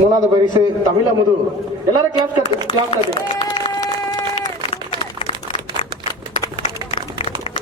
மூணாவது பரிசு தமிழமுது. எல்லாரும் கிளாப் தட்டு.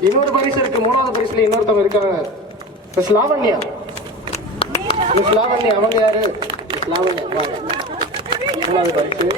இன்னொரு பரிசு இருக்கு. மூணாவது பரிசுல இன்னொருத்தவங்க இருக்காங்க. மிஸ் லாவண்யா. அவங்க யாரு? மிஸ் லாவண்யா வாங்க. மூணாவது பரிசு.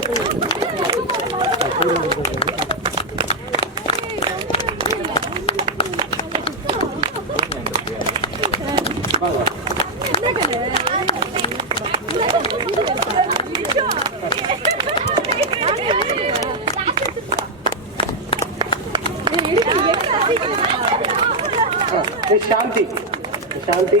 சாந்தி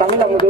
தமிழமுது.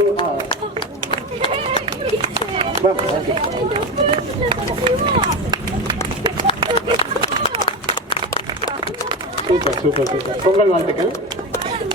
சூப்பர். பொங்கல் வாழ்த்துக்கள்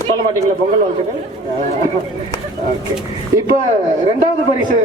சொல்ல மாட்டீங்களா? பொங்கல் வாழ்த்துக்கள். ஓகே, இப்போ ரெண்டாவது பரிசு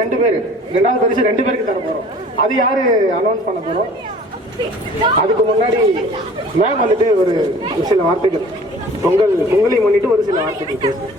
ரெண்டு பேருக்கு தர போறோம். அது யாரு அனௌன்ஸ் பண்ண போறோம்? அதுக்கு முன்னாடி மேம் வந்துட்டு ஒரு சில வார்த்தைகள் பொங்கலை முன்னிட்டு ஒரு சில வார்த்தைகள் பேசுறேன்.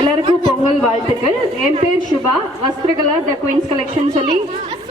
எல்லாருக்கும் பொங்கல் வாழ்த்துக்கள். என் பேர் சுபா. வஸ்திரகலா த குயின்ஸ் கலெக்ஷன் சொல்லி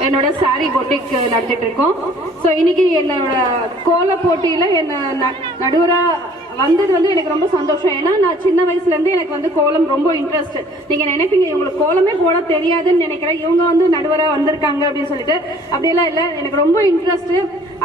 என்னோட சாரி பொட்டிக் நடத்திட்டு இருக்கோம். ஸோ இன்னைக்கு என்னோட கோல போட்டியில என்ன நடுவரா வந்தது வந்து எனக்கு ரொம்ப சந்தோஷம். ஏன்னா நான் சின்ன வயசுல இருந்து எனக்கு வந்து கோலம் ரொம்ப இன்ட்ரெஸ்ட். நீங்க நினைப்பீங்க இவங்களுக்கு கோலமே போட தெரியாதுன்னு நினைக்கிறேன், இவங்க வந்து நடுவரா வந்திருக்காங்க அப்படின்னு சொல்லிட்டு. அப்படியெல்லாம் இல்லை, எனக்கு ரொம்ப இன்ட்ரெஸ்ட்.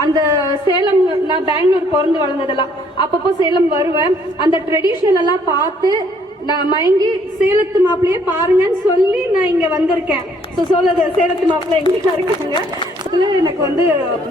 அந்த சேலம், நான் பெங்களூர் பிறந்து வளர்ந்ததெல்லாம், அப்பப்போ சேலம் வருவேன். அந்த ட்ரெடிஷ்னல் எல்லாம் பார்த்து நான் மயங்கி சேலத்து மாப்பிள்ளையே பாருங்கன்னு சொல்லி நான் இங்க வந்திருக்கேன். ஸோ சேலத்து மாப்பிள்ளை எங்க இருக்காங்க. அதுல எனக்கு வந்து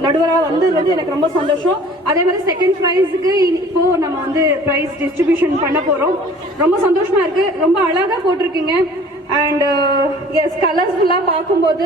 நடுவராக வந்து எனக்கு ரொம்ப சந்தோஷம். அதே மாதிரி செகண்ட் ப்ரைஸுக்கு இப்போ நம்ம வந்து ப்ரைஸ் டிஸ்ட்ரிபியூஷன் பண்ண போறோம். ரொம்ப சந்தோஷமா இருக்கு. ரொம்ப அழகா போட்டிருக்கீங்க. அண்ட் எஸ், கலர்ஸ்ஃபுல்லாக பார்க்கும்போது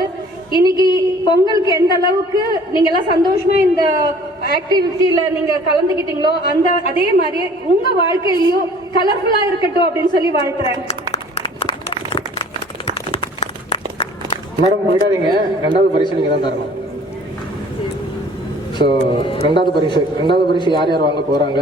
இன்னைக்கு பொங்கலுக்கு எந்த அளவுக்கு நீங்கள் எல்லாம் சந்தோஷமா இந்த ஆக்டிவிட்டியில் நீங்கள் கலந்துக்கிட்டீங்களோ அதே மாதிரி உங்கள் வாழ்க்கையிலையும் கலர்ஃபுல்லாக இருக்கட்டும் அப்படின்னு சொல்லி வாழ்த்துறேன். மேடம் விடாதீங்க, ரெண்டாவது பரிசு நீங்கள் தான் தரணும். ஸோ ரெண்டாவது பரிசு யார் வாங்க போகிறாங்க?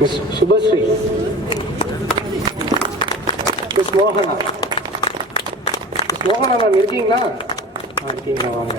மிஸ் சுபஸ்ரீ, மிஸ் மோகனா மேம் இருக்கீங்களா? வாங்க.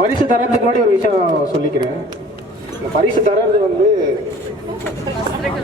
பரிசு தரதுக்கு முன்னாடி ஒரு விஷயம் சொல்லிக்கிறேன். இந்த பரிசு தரது வந்து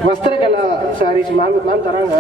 வஸ்திரகலா சாரீஸ் மேம் தராங்க.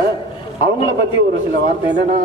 அவங்கள பற்றி ஒரு சில வார்த்தை என்னன்னா,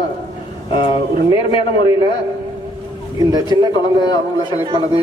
ஒரு நேர்மையான முறையில் இந்த சின்ன குழந்தை அவங்கள செலக்ட் பண்ணது,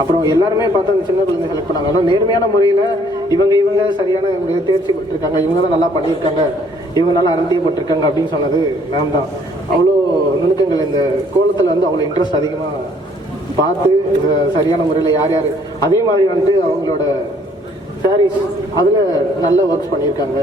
அப்புறம் எல்லாருமே பார்த்தா அந்த சின்ன குழந்தை செலக்ட் பண்ணாங்க. ஆனால் நேர்மையான முறையில் இவங்க சரியான தேர்ச்சி பெற்றிருக்காங்க, இவங்க தான் நல்லா பண்ணியிருக்காங்க, இவங்க நல்லா அனுமதியப்பட்டிருக்காங்க அப்படின்னு சொன்னது மேம் தான். அவ்வளோ நுணுக்கங்கள் இந்த கோலத்தில் வந்து அவ்வளோ இன்ட்ரெஸ்ட் அதிகமாக பார்த்து சரியான முறையில் யார் அதே மாதிரி வந்துட்டு அவங்களோட சாரீஸ் அதில் நல்ல ஒர்க்ஸ் பண்ணியிருக்காங்க.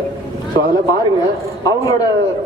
ஸோ அதில் பாருங்கள், அவங்களோட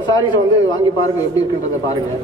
சாரீஸை வந்து வாங்கி பாருங்கள், எப்படி இருக்குன்றதை பாருங்கள்.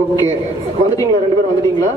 ஓகே, வந்துட்டீங்களா? 2 பேரும் வந்துட்டீங்களா?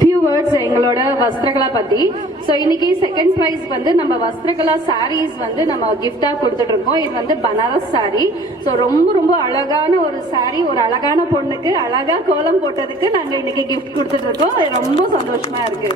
ஃபியூ வேர்ட்ஸ் எங்களோட வஸ்திரகலா பற்றி. ஸோ இன்னைக்கு செகண்ட் ப்ரைஸ் வந்து நம்ம வஸ்திரகலா சாரீஸ் வந்து நம்ம கிஃப்டாக கொடுத்துட்டு இருக்கோம். இது வந்து பனாரஸ் சாரீ. ஸோ ரொம்ப அழகான ஒரு சாரீ, ஒரு அழகான பொண்ணுக்கு அழகாக கோலம் போட்டதுக்கு நாங்கள் இன்னைக்கு கிஃப்ட் கொடுத்துட்டு இருக்கோம். ரொம்ப சந்தோஷமா இருக்கு.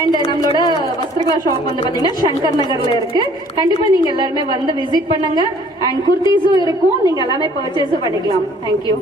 அண்ட் நம்மளோட வஸ்திரகலா ஷாப் வந்து பார்த்தீங்கன்னா சங்கர் நகர்ல இருக்கு. கண்டிப்பாக நீங்கள் எல்லாருமே வந்து விசிட் பண்ணுங்க. அண்ட் குர்த்திஸும் இருக்கும், நீங்கள் எல்லாமே பர்ச்சேஸும் பண்ணிக்கலாம். தேங்க்யூ.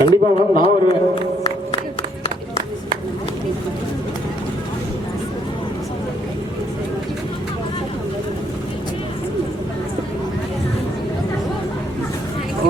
கண்டிப்பாக மேம், நான் வருவேன்.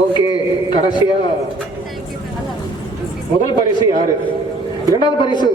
ஓகே, கடைசியா முதல் பரிசு யாரு? இரண்டாவது பரிசு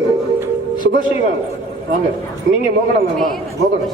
சுபஸ்ரீ மேம் வாங்க. நீங்க மோகனா மேமா? மோகன்.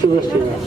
சுபஸ்ரீ மேம்.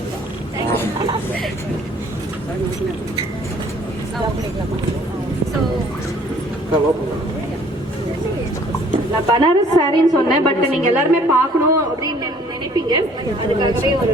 நான் பனாரஸ் சாரின்னு சொன்னேன், பட் நீங்க எல்லாருமே பார்க்கணும் அப்படின்னு நினைப்பீங்க. அதுக்காகவே ஒரு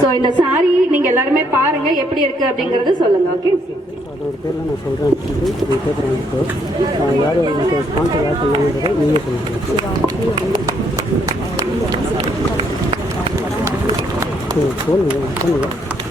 ஸோ இந்த சாரி நீங்க எல்லாருமே பாருங்க, எப்படி இருக்கு அப்படிங்கறது சொல்லுங்க. ஓகே, அதோட பேர்லாம் நான் சொல்கிறேன். யார் எனக்கு ஸ்பான்சர் யார் பண்ணாங்கிறத நீங்கள் சொல்லுங்கள்.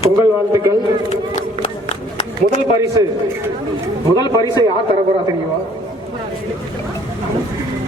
பொங்கல் வாழ்த்துக்கள். முதல் பரிசு யார் தர போறா தெரியுமா?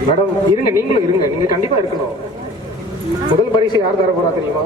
மேடம் இருங்க, நீங்களும் இருங்க, நீங்க கண்டிப்பா இருக்கணும். முதல் பரிசு யார் தர போறா தெரியுமா?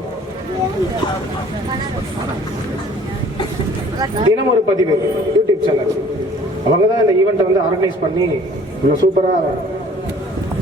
தினம் ஒரு பதிவு யூடியூப் சேனல். அவங்க தான் இந்த ஈவெண்ட்டை வந்து ஆர்கனைஸ் பண்ணி இவ்வளோ சூப்பராக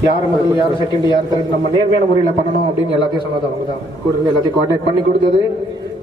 யார் முதல் யார் செகண்ட் யார் தேர்ட் நம்ம நேர்மையான முறையில் பண்ணணும் அப்படின்னு எல்லாத்தையும் சொன்னது அவங்க தான். கூட இருந்து எல்லாத்தையும் கோஆர்டினேட் பண்ணி கொடுத்தது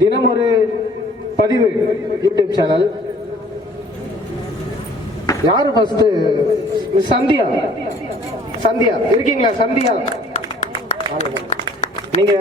தினம் ஒரு பதிவு யூடியூப் சேனல். யாரு ஃபர்ஸ்ட்? மிஸ் சந்தியா. சந்தியா இருக்கீங்களா? சந்தியா நீங்க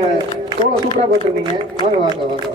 கோலம் சூப்பரா போட்டிருந்தீங்க. வாங்க வாங்க வாங்க.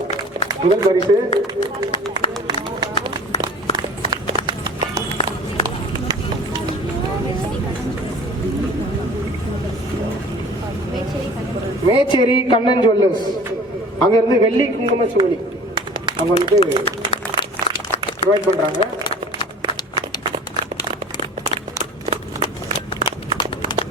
முதல் பரிசு மேச்சேரி கண்ணன் ஜுவல்லர்ஸ். அங்க இருந்து வெள்ளி குங்கும சோழி அவங்க வந்துட்டு ப்ரொவைட் பண்றாங்க.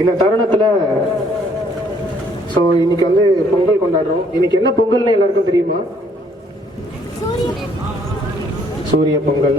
இந்த தருணத்துல ஸோ இன்னைக்கு வந்து பொங்கல் கொண்டாடுறோம். இன்னைக்கு என்ன பொங்கல்னு எல்லாருக்கும் தெரியுமா? சூரிய பொங்கல்.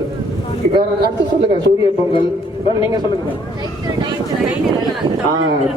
வேற அடுத்து சொல்லுங்க. சூரிய பொங்கல் நீங்க சொல்லுங்க.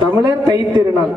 தமிழர் தைத்திருநாள்.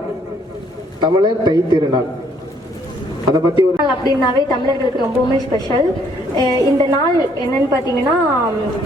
தமிழர் தைத்திருநாள் அதை பத்தி ஒரு அப்படின்னாவே தமிழர்களுக்கு ரொம்பவுமே ஸ்பெஷல். இந்த நாள் என்னன்னு பார்த்தீங்கன்னா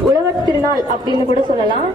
உழவர் திருநாள் அப்படின்னு கூட சொல்லலாம்.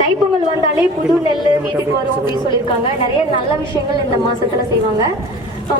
தைப்பொங்கல் வந்தாலே புது நெல் வீட்டுக்கு வரும் அப்படின்னு சொல்லியிருக்காங்க. நிறைய நல்ல விஷயங்கள் இந்த மாசத்துல செய்வாங்க.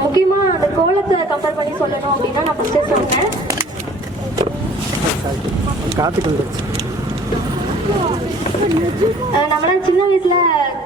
முக்கியமா அந்த கோலத்தை கம்பேர் பண்ணி சொல்லணும் அப்படின்னா நான் ஃபர்ஸ்டே சொன்னேன். நம்மளாம் சின்ன வயசுல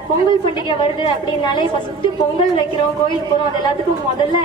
பொங்கல் பண்டிகை வருது அப்படின்னாலே ஃபர்ஸ்ட் பொங்கல் வைக்கிறோம், கோயிலுக்கு போறோம். அது எல்லாத்துக்கும் முதல்ல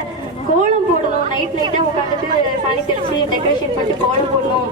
கோலம் போடணும். நைட்டா உட்காந்துட்டு சாணி தெளிச்சு டெக்கரேஷன் பண்ணிட்டு கோலம் போடணும்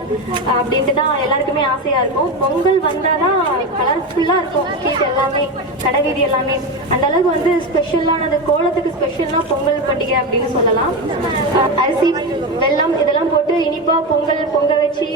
அப்படின்ட்டு தான் எல்லாருக்குமே ஆசையா இருக்கும். பொங்கல் வந்தாதான் கலர்ஃபுல்லா இருக்கும் வீட்டு எல்லாமே, கடை வீதி எல்லாமே. அந்த அளவுக்கு வந்து ஸ்பெஷலானது கோலத்துக்கு ஸ்பெஷல்னா பொங்கல் பண்டிகை அப்படின்னு சொல்லலாம். அரிசி வெல்லம் இதெல்லாம் போட்டு இனிப்பா பொங்க வச்சு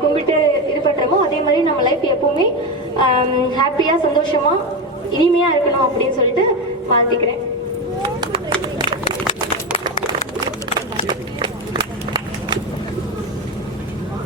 கும்பிட்டு இது பண்றோமோ அதே மாதிரி நம்ம லைஃப் எப்பவுமே ஹாப்பியா சந்தோஷமா இனிமையா இருக்கணும் அப்படின்னு சொல்லிட்டு வாழ்த்திக்கிறேன்.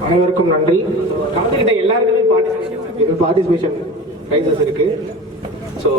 அனைவருக்கும் நன்றி. கலந்துக்கிட்ட எல்லாருக்குமே பார்ட்டிசிபேஷன் ப்ரைஸஸ் இருக்கு. ஸோ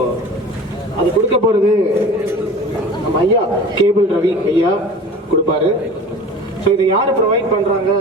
அது கொடுக்க போறது நம்ம ஐயா கேபிள் ரவி ஐயா கொடுப்பாரு. ஸோ இதை யாரு ப்ரொவைட் பண்றாங்க?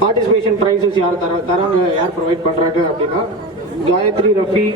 பார்ட்டிசிபேஷன் ப்ரைஸஸ் யார் தராங்க, யார் ப்ரொவைட் பண்றாங்க அப்படின்னா காயத்ரி ரஃபி,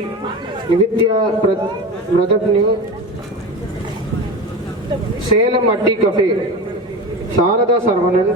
நிவித்யா பிரதப்னு, சேலம் அட்டி கஃபே, சாரதா சரவணன்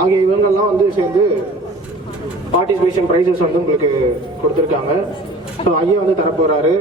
ஆகிய இவங்கெல்லாம் வந்து சேர்ந்து பார்ட்டிசிபேஷன் ப்ரைஸஸ் வந்து உங்களுக்கு கொடுத்துருக்காங்க. ஸோ ஐயா வந்து தரப்போறாரு.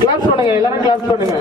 கிளாஸ் பண்ணுங்க, எல்லாரும் கிளாஸ் பண்ணுங்க.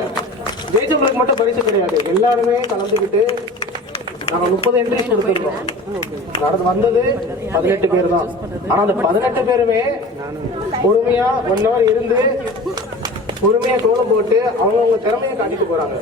ஜெயிச்சவங்களுக்கு மட்டும் பரிசு கிடையாது, எல்லாருமே கலந்துக்கிட்டு நாங்கள் 30 என்ட்ரிஸ் கொடுத்துருக்கோம். நடந்து வந்தது 18 பேர் தான். ஆனால் அந்த 18 பேருமே பொறுமையா 1 hour இருந்து பொறுமையா கோலம் போட்டு அவங்கவுங்க திறமையை காட்டிட்டு போறாங்க.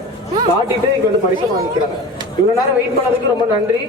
காட்டிட்டு இங்க வந்து பரிசு வாங்கிக்கிறாங்க. இவ்வளவு நேரம் வெயிட் பண்ணதுக்கு ரொம்ப நன்றி.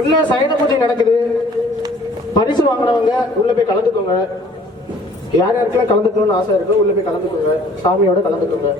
உள்ள சயன பூஜை நடக்குது. பரிசு வாங்கினவங்க உள்ள போய் கலந்துக்கோங்க. யார் யாருக்கெல்லாம் கலந்துக்கணும்னு ஆசை இருக்கு உள்ள போய் கலந்துக்கோங்க. சாமியோட கலந்துக்கோங்க.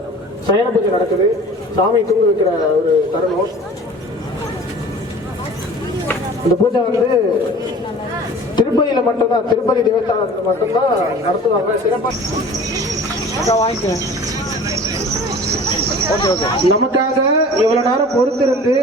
சயன பூஜை நடக்குது. சாமி தூங்க வைக்கிற ஒரு தருணம். இந்த பூஜை வந்து திருப்பதியில மட்டும்தான், திருப்பதி தேவஸ்தானத்துல மட்டும்தான் நடத்துவாங்க. சிறப்பா நமக்காக இவ்வளவு நேரம் பொறுத்திருந்து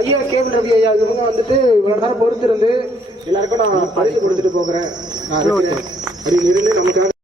ஐயா கேபிள் ரவி ஐயா இவங்க வந்துட்டு இவ்வளவு நேரம் பொறுத்திருந்து எல்லாருக்கும் நான் பரிசு கொடுத்துட்டு போகிறேன் அப்படின்னு இருந்து நமக்காக